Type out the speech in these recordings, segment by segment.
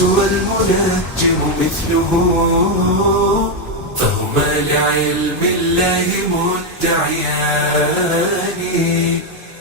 الشمس والمنجم مثله، فهما لعلم الله مدعيان.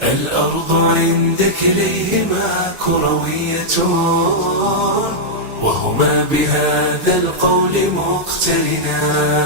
الأرض عند كليهما كروية، وهما بهذا القول مقترنان.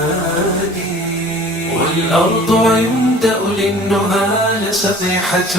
والأرض عند أولي النهى لسطيحة،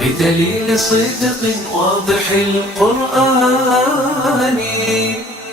بدليل صدق واضح القرآن.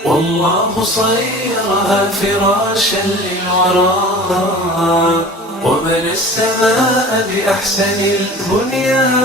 والله صيرها فراشا للورى، وبنى السماء بأحسن البنيان.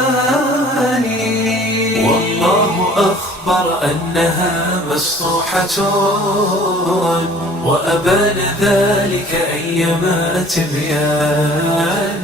والله أخبر أنها مسطوحة، وأبان ذلك أيما تبيان.